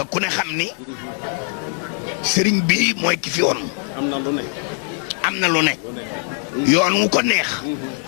ba ku ne xam ni sëriñ bi mooy ki fi woon. am na lu ne. am na lu ne. yoon wu ko neex.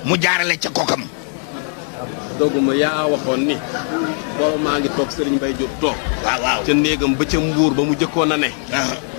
mu jaarale ca kokam. doguma yaa waxoon ni booba maa ngi toog Serigne Mbaye Diop toog. waaw waaw ca néegam ba ca mbuur ba mu jëkkoon a ne.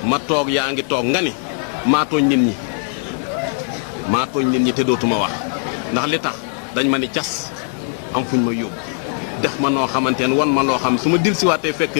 ma toog yaa ngi toog nga ni maa tooñ nit ñi. maa tooñ nit ñi te dootuma wax ndax li tax dañ ma ni cas am fuñ ma yóbbu def ma noo xamante ne wan ma loo xam su ma dellusiwaatee fekk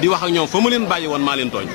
di wax ak ñoom fa ma leen bàyyi woon maa leen tooñ.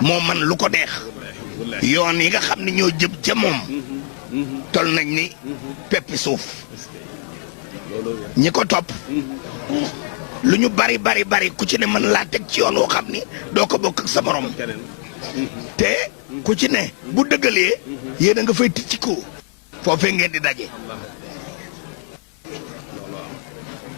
moo man lu ko neex. yoon yi nga xam ne ñoo jëm ca moom. tol nañ ni peppi suuf. ñi ko topp. lu ñu bari bari bari ku ci ne mën laa teg ci yoon woo xam ni doo ko bokk ak sa morom. te ku ci ne bu dëggalee yéen a nga fay ticc ko foofee ngeen di daje.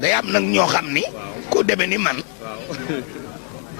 day am nag ñoo xam ni ku demee ni man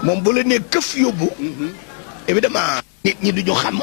moom bu la nee këf yóbbu évidemment nit ñi duñu xam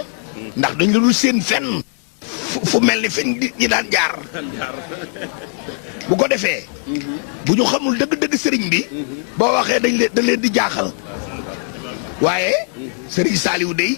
ndax dañ la dul seen fenn fu mel ni fi nit ñi daan jaar bu ko defee bu ñu xamul dëgg-dëgg sëriñ bi boo waxee dañ leen di jaaxal waaye sëriñ Saliou dey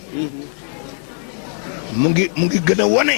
mu ngi gën a wone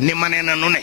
ni ma nee na nu ne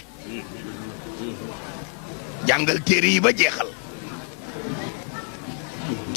jàngal téere yi ba jeexal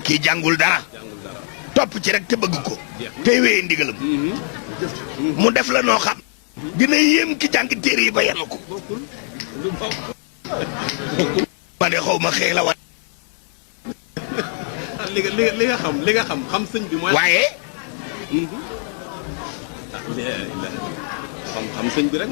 kii jàngul dara topp ci rek te bëgg ko tey wéyee ndigalam mu def la noo xam dina yéem ki jàng téere yi ba yenn ko ma de xaw ma xëy la wa li nga xam sëñ bi mooy waaye xam sëñ bi rek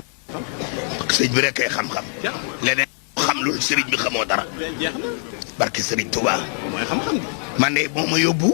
sëñ bi rek kay xam-xam leneen xam loolu sëriñ bi xamoo dara barke sëriñ Touba mooy xam-xam bi man de moo ma yóbbu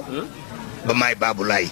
ba maay baabu laay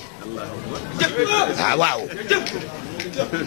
waaw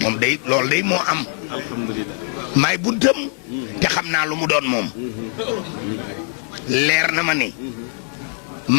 moom day loolu day moo am alhamdulilah maay buntam te xam naa lu mu doon moom leer na ma ni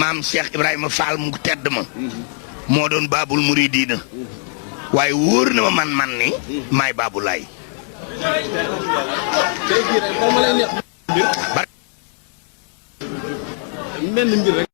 maam Cheikh Ibrahima Fall mu tedd ma moo doon baabul muridiina waaye wóor na ma man ni maay baabu laay mel ni mbir rek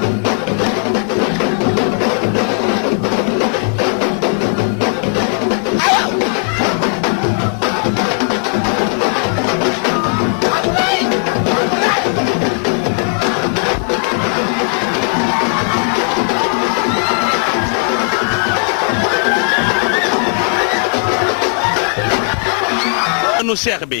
nu Cheikh bi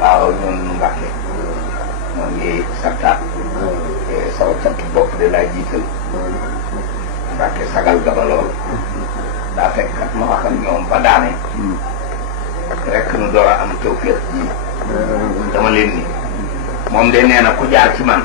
waaw ñun Mbacke ñoo ngi santaat sama sant bopp de laa jiital Mbacke sagal gaba lool daa fekk kat ma wax ak ñoom ba daane rek nu door a am tawfeex ji dama leen ni moom de nee na ku jaar ci man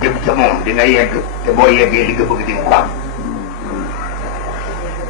jëm ca moom di nga yegg te boo yeggee li nga bëgg di nga ko am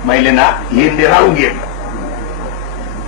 may leen yéen di raw ngeen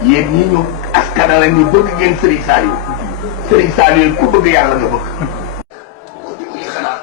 yéen ñi ñu askana la ñu bëgg ngeen Serigne Saliou ku bëgg yàlla nga bëgg. ko dimbali xanaa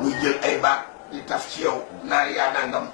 ñuy jël ay baat di taf ci yow naan yaa nangam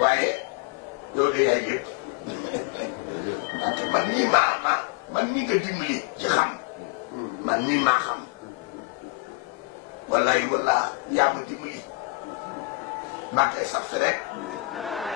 waaye yow de yaay yëpp man nii man nii nga dimbali ci xam man nii maa xam. wallaay yaa ma dimbali maa koy sax fi rek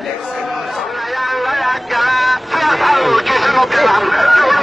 nekk seen mën sax. yàlla yaakaar xeexal ci sunu kanam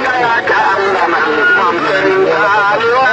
nga yaakaar la man moom Serigne Saliou.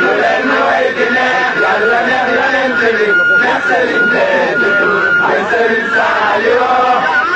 su leen ma way di neex yàlla neex la leen tëri neex Serigne Béthio ay Serigne Saliou.